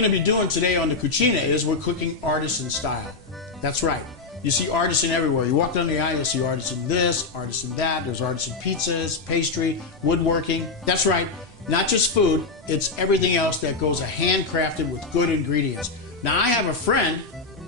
going to be doing today on the cucina is we're cooking artisan style. That's right. You see artisan everywhere. You walk down the aisle, you see artisan this, artisan that. There's artisan pizzas, pastry, woodworking. That's right. Not just food, it's everything else that goes handcrafted with good ingredients. Now, I have a friend.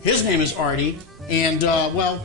His name is Artie, and, well,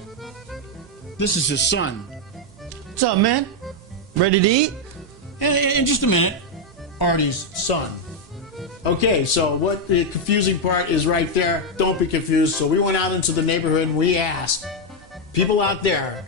this is his son. What's up, man? Ready to eat? In just a minute, Artie's son. Okay, so what the confusing part is right there. Don't be confused. So we went out into the neighborhood and we asked people out there,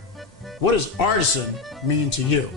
what does artisan mean to you?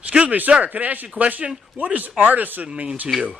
Excuse me, sir, can I ask you a question? What does artisan mean to you?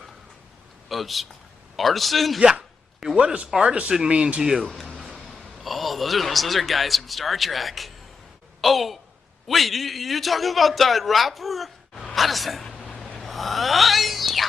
Artisan? Yeah. What does artisan mean to you? Oh, those are guys from Star Trek. Oh, wait, you talking about that rapper? Artisan. Artisan!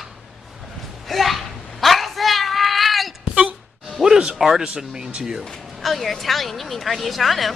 Ooh. What does artisan mean to you? Oh, you're Italian. You mean artigiano.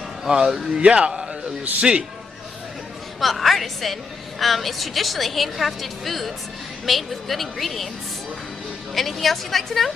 See. Well, artisan is traditionally handcrafted foods made with good ingredients. Anything else you'd like to know?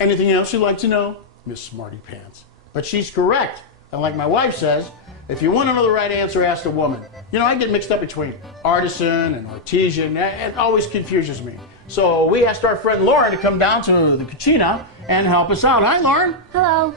Anything else you'd like to know? Miss Smarty Pants. But she's correct. And like my wife says, if you want to know the right answer, ask a woman. You know, I get mixed up between artisan and artisan. It always confuses me. So we asked our friend Lauren to come down to the cucina and help us out. Hi, Lauren. Hello.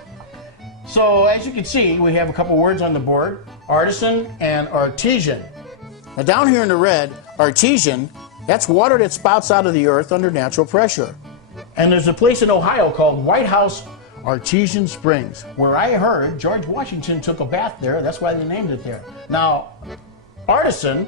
So as you can see, we have a couple words on the board, artisan and artesian. Now down here in the red, artesian, that's water that spouts out of the earth under natural pressure. And there's a place in Ohio called White House Artesian Springs, where I heard George Washington took a bath there. That's why they named it there. Now, artisan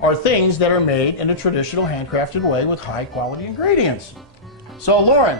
are things that are made in a traditional handcrafted way with high quality ingredients. So Lauren,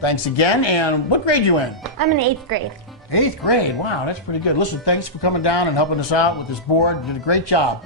thanks again. And what grade you in? I'm in 8th grade. 8th grade. Wow, that's pretty good. Listen, thanks for coming down and helping us out with this board. You did a great job.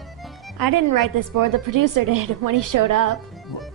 I didn't write this board. The producer did when he showed up.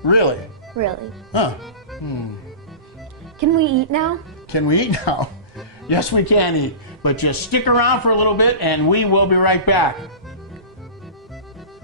Really? Really. Huh. Can we eat now? Can we eat now? Yes, we can eat. But just stick around for a little bit and we will be right back.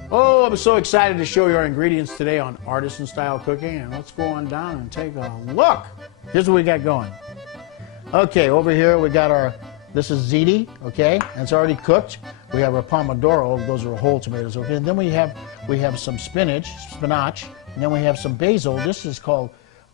Oh, I'm so excited to show you our ingredients today on artisan style cooking. And let's go on down and take a look. Here's what we got going. Okay, over here we got this is ziti, okay? And it's already cooked. We have our pomodoro, those are whole tomatoes, okay? And then we have some spinach, and then we have some basil. This is called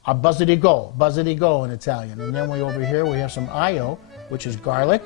a basilico in Italian. And then over here we have some aglio, which is garlic.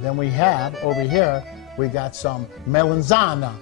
Then we have over here we got some melanzana,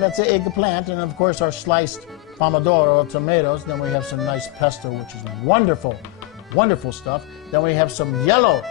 that's an eggplant, and of course our sliced pomodoro, tomatoes. Then we have some nice pesto, which is wonderful stuff. Then we have some yellow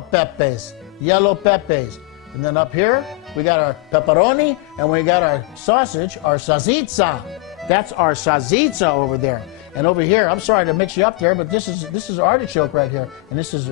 peppers. And then up here we got our pepperoni, and we got our sausage, our salsiccia. That's our salsiccia over there. And over here, I'm sorry to mix you up there, but this is artichoke right here, and this is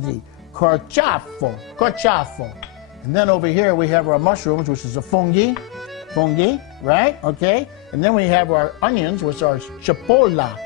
the carciofo. And then over here we have our mushrooms, which is a fungi, right? Okay. And then we have our onions, which are chipola.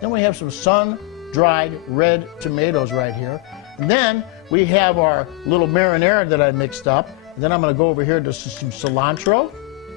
Then we have some sun-dried red tomatoes right here. And then we have our little marinara that I mixed up. And then I'm going to go over here to some cilantro,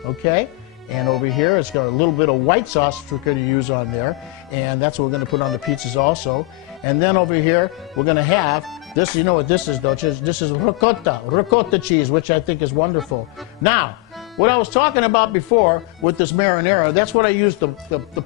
okay? And over here, it's got a little bit of white sauce which we're going to use on there. And that's what we're going to put on the pizzas also. And then over here, we're going to have this. You know what this is, don't you? This is ricotta cheese, which I think is wonderful. Now, what I was talking about before with this marinara, that's what I used the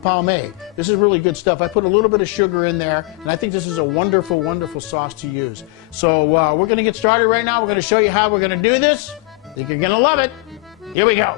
palme. This is really good stuff. I put a little bit of sugar in there, and I think this is a wonderful sauce to use. So we're going to get started right now. We're going to show you how we're going to do this. I think you're going to love it. Here we go.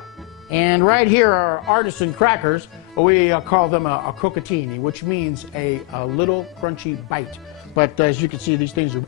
And right here are artisan crackers. We call them a croccantini, which means a little crunchy bite. But as you can see, these things are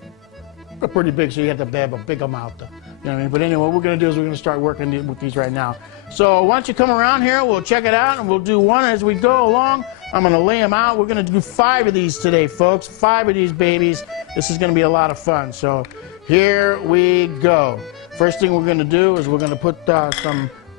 pretty big, so you have to have a big amount. You know what I mean? But anyway, what we're going to do is we're going to start working with these right now. So why don't you come around here, we'll check it out, and we'll do one as we go along. I'm going to lay them out. We're going to do 5 of these today, folks. 5 of these babies. This is going to be a lot of fun. So here we go. First thing we're going to do is we're going to put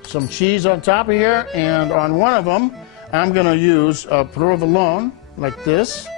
some cheese on top of here, and on one of them, I'm going to use a provolone, like this.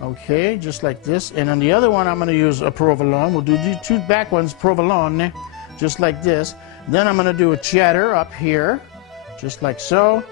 Okay, just like this. And on the other one, I'm going to use a provolone. We'll do the 2 back ones, provolone, just like this. Then I'm going to do a cheddar up here, just like so.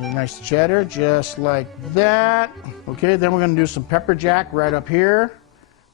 Nice cheddar, just like that. Okay, then we're gonna do some pepper jack right up here.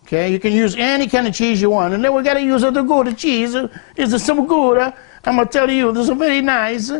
Okay, you can use any kind of cheese you want. And then we gotta use the Gouda cheese. It's some Gouda. I'm gonna tell you, this is very nice.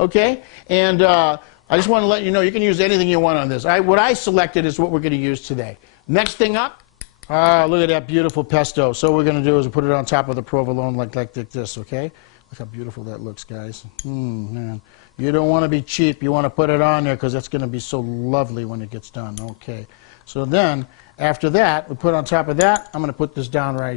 Okay, and I just want to let you know you can use anything you want on this. What I selected is what we're gonna use today. Next thing up, look at that beautiful pesto. So what we're gonna do is put it on top of the provolone like this, okay? Look how beautiful that looks, guys. Man. You don't want to be cheap. You want to put it on there because that's going to be so lovely when it gets done. Okay. So then, after that, we put on top of that, I'm going to put this down right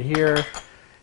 here.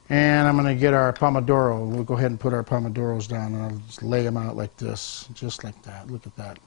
And I'm going to get our pomodoro. We'll go ahead and put our pomodoros down. And I'll just lay them out like this. Just like that. Look at that.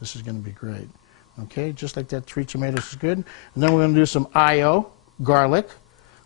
This is going to be great. Okay. Just like that. 3 tomatoes is good. And then we're going to do some ayo, garlic.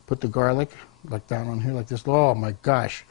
Put the garlic like down on here like this. Oh, my gosh.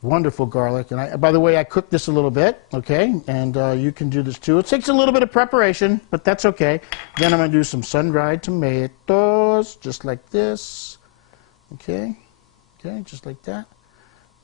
Wonderful garlic. And by the way, I cooked this a little bit, okay? And you can do this too. It takes a little bit of preparation, but that's okay. Then I'm going to do some sun-dried tomatoes, just like this. Okay? Okay, just like that.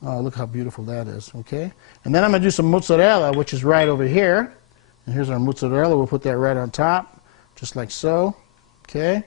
Oh, look how beautiful that is, okay? And then I'm going to do some mozzarella, which is right over here. And here's our mozzarella. We'll put that right on top, just like so. Okay?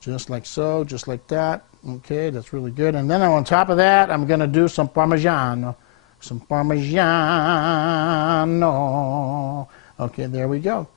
Just like so, just like that. Okay, that's really good. And then on top of that, I'm going to do some Parmigiano. Some Parmigiano. Okay, there we go.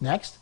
Next.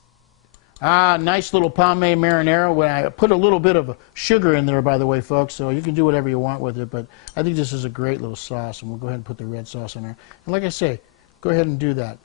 Nice little pommes marinara. When I put a little bit of sugar in there, by the way, folks, so you can do whatever you want with it. But I think this is a great little sauce, and we'll go ahead and put the red sauce in there. And like I say, go ahead and do that.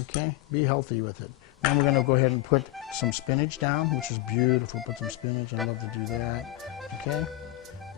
Okay, be healthy with it. Then we're going to go ahead and put some spinach down, which is beautiful. Put some spinach. I love to do that. Okay?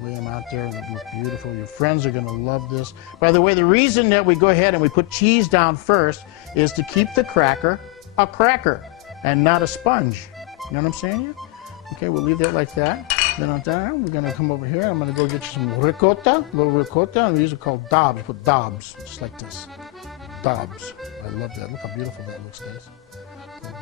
Lay them out there. They look beautiful. Your friends are going to love this. By the way, the reason that we go ahead and we put cheese down first is to keep the cracker a cracker and not a sponge. You know what I'm saying? Okay, we'll leave that like that. Then on that, we're going to come over here. I'm going to go get you some ricotta, a little ricotta. And we use it called daubs. Put daubs, just like this. Daubs. I love that. Look how beautiful that looks, guys.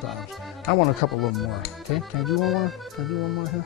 Daubs. I want a couple of them more. Okay, can I do one more? Can I do one more here?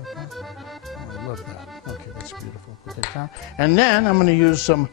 Okay. Oh, I love that. Okay, that's beautiful. Put that down. And then I'm going to use some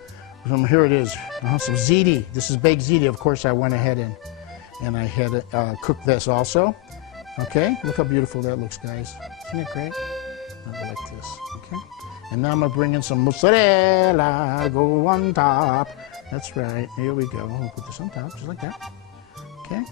here it is, some ziti. This is baked ziti. Of course, I went ahead and I had cooked this also. Okay, look how beautiful that looks, guys. Isn't it great? I'll go like this. Okay. And now I'm going to bring in some mozzarella. Go on top. That's right. Here we go. We'll put this on top, just like that. Okay.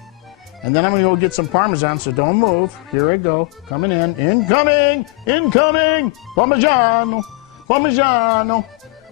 And then I'm going to go get some Parmesan, so don't move. Here I go. Coming in. Incoming! Incoming! Parmigiano! Parmigiano!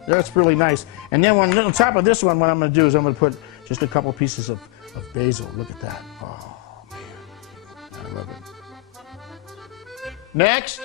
That's really nice. And then on top of this one, what I'm going to do is I'm going to put just a couple pieces of basil. Look at that. Oh, man. I love it. Next.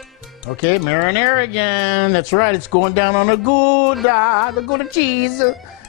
Okay, marinara again. That's right. It's going down on the Gouda cheese.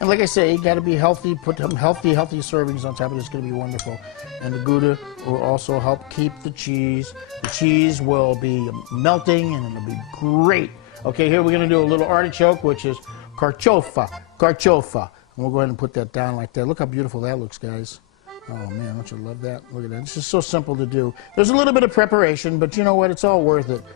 And like I say, you got to be healthy. Put some healthy servings on top of it. It's going to be wonderful. And the Gouda will also help keep the cheese. The cheese will be melting, and it'll be great. Okay, here we're going to do a little artichoke, which is carciofa. Carciofa. And we'll go ahead and put that down like that. Look how beautiful that looks, guys. Oh, man, don't you love that? Look at that. It's just so simple to do. There's a little bit of preparation, but you know what? It's all worth it.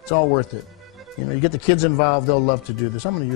It's all worth it. You know, you get the kids involved, they'll love to do this. I'm going to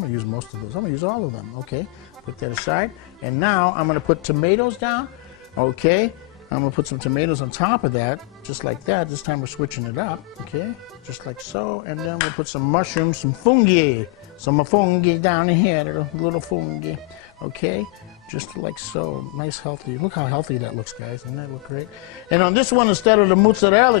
use most of those. I'm going to use all of them. Okay, put that aside. And now I'm going to put tomatoes down. Okay, I'm going to put some tomatoes on top of that, just like that. This time we're switching it up. Okay, just like so. And then we'll put some mushrooms, some fungi. Some fungi down here, little fungi. Okay, just like so. Nice, healthy. Look how healthy that looks, guys. Doesn't that look great? And on this one, instead of the mozzarella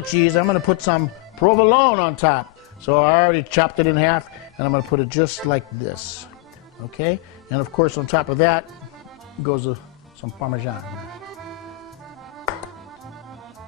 cheese, I'm going to put some provolone on top. So I already chopped it in half, and I'm going to put it just like this. Okay? And of course, on top of that goes some Parmesan.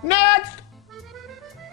Next!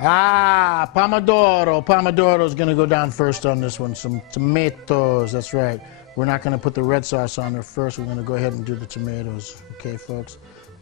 Pomodoro. Pomodoro is going to go down first on this one. Some tomatoes. That's right. We're not going to put the red sauce on there first. We're going to go ahead and do the tomatoes. Okay, folks?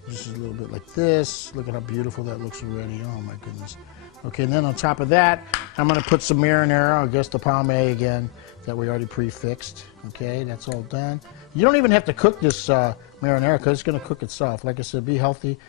Just a little bit like this. Look at how beautiful that looks already. Oh, my goodness. Okay, and then on top of that, I'm going to put some marinara, I guess the palme again, that we already prefixed. Okay, that's all done. You don't even have to cook this marinara because it's going to cook itself. Like I said, be healthy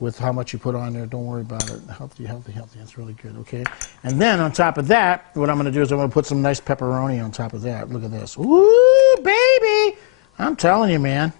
with how much you put on there. Don't worry about it. Healthy, healthy, healthy. That's really good, okay? And then on top of that, what I'm going to do is I'm going to put some nice pepperoni on top of that. Look at this. Ooh, baby! I'm telling you, man.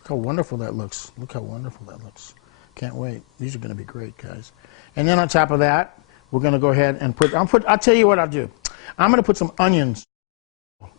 Look how wonderful that looks. Look how wonderful that looks. Can't wait. These are going to be great, guys. And then on top of that, we're going to go ahead and I'll tell you what I'll do. I'm going to put some onions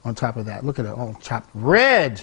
on top of that. Look at it, all chopped red.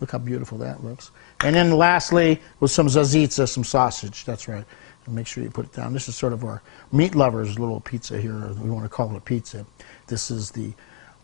Look how beautiful that looks. And then lastly, with some zazitza, some sausage. That's right. And make sure you put it down. This is sort of our meat lovers' little pizza here. We want to call it pizza. This is the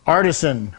Artisan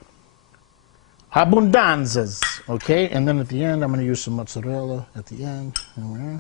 Abundanzas. Okay? And then at the end, I'm going to use some mozzarella at the end.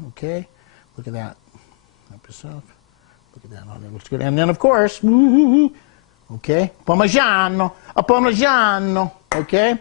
Okay? Look at that. Help yourself. Look at that. Oh, that looks good. And then, of course, okay, Parmigiano. A Parmigiano. Okay?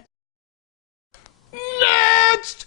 Next!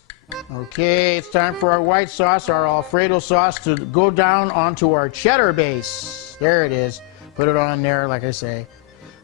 Okay, it's time for our white sauce, our Alfredo sauce, to go down onto our cheddar base. There it is. Put it on there, like I say.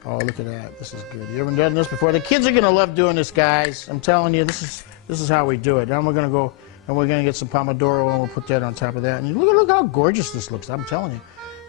Oh, look at that. This is good. You haven't done this before? The kids are going to love doing this, guys. I'm telling you, this is how we do it. Now we're going to go, and we're going to get some pomodoro, and we'll put that on top of that. And look how gorgeous this looks. I'm telling you.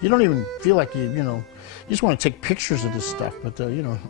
You don't even feel like you just want to take pictures of this stuff. But,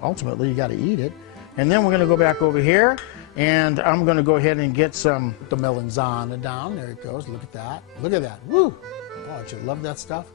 ultimately, you got to eat it. And then we're going to go back over here, and I'm going to go ahead and get the melanzana down. There it goes. Look at that. Look at that. Woo! Oh, don't you love that stuff?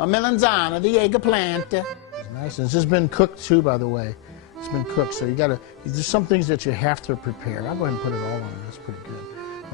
A melanzana, the eggplant. It's nice. And this has been cooked, too, by the way. It's been cooked, so there's some things that you have to prepare. I'll go ahead and put it all on. That's pretty good.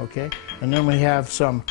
Okay? And then we have some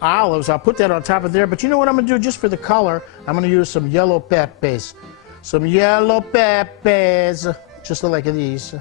olives. I'll put that on top of there. But you know what I'm going to do just for the color? I'm going to use some yellow peppers. Some yellow peppers. Just like these.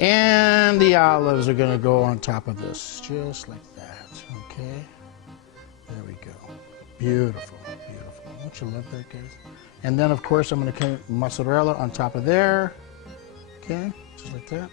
And the olives are going to go on top of this. Just like that. Okay? There we go. Beautiful. Beautiful. Don't you love that, guys? And then, of course, I'm going to put mozzarella on top of there. Okay? Just like that.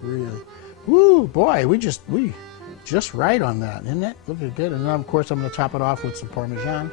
Really. Woo, boy, we just right on that, isn't it? Looking good. And then, of course, I'm going to top it off with some Parmesan.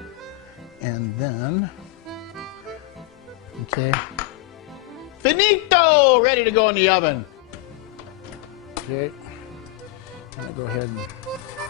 And then, okay. Finito! Ready to go in the oven. Okay. I'm going to go ahead and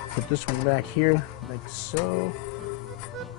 put this one back here, like so.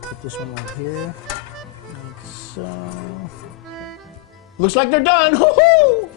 Put this one right here, like so. Looks like they're done. Woohoo!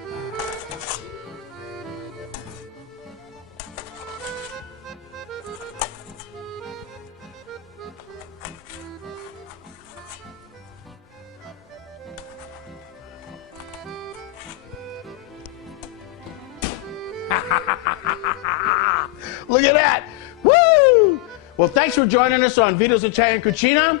Look at that. Woo! Well, thanks for joining us on Vito's Italian Cucina.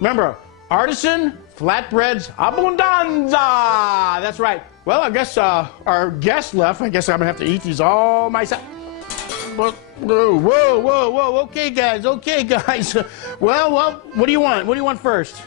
Remember, Artisan, Flatbreads, Abundanza. That's right. Well, I guess our guest left. I guess I'm going to have to eat these all myself. Whoa. Okay, guys. Well, what do you want? What do you want first?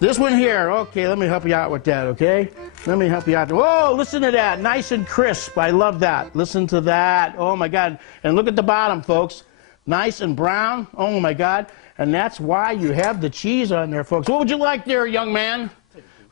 This one here. Okay, let me help you out with that, okay? Let me help you out. Whoa, listen to that. Nice and crisp. I love that. Listen to that. Oh, my God. And look at the bottom, folks. Nice and brown. Oh, my God. And that's why you have the cheese on there, folks. What would you like there, young man?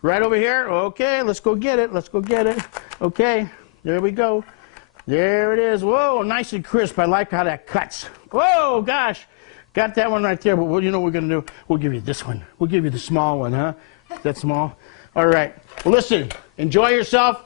Right over here? Okay, let's go get it. Let's go get it. Okay, there we go. There it is. Whoa, nice and crisp. I like how that cuts. Whoa, gosh. Got that one right there, but you know what we're going to do? We'll give you this one. We'll give you the small one, huh? Is that small? All right. Well, listen, enjoy yourself.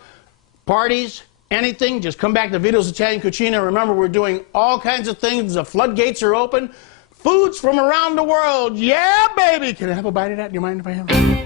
Parties, anything, just come back to Vito's Italian Cucina. Remember, we're doing all kinds of things. The floodgates are open. Foods from around the world. Yeah, baby. Can I have a bite of that? Do you mind if I have it?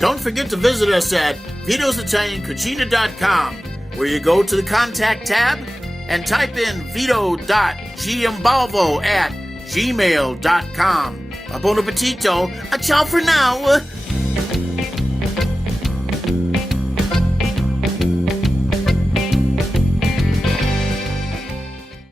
Don't forget to visit us at vitositaliancucina.com, where you go to the Contact tab and type in vito.giambalvo@gmail.com. A buon appetito. A ciao for now.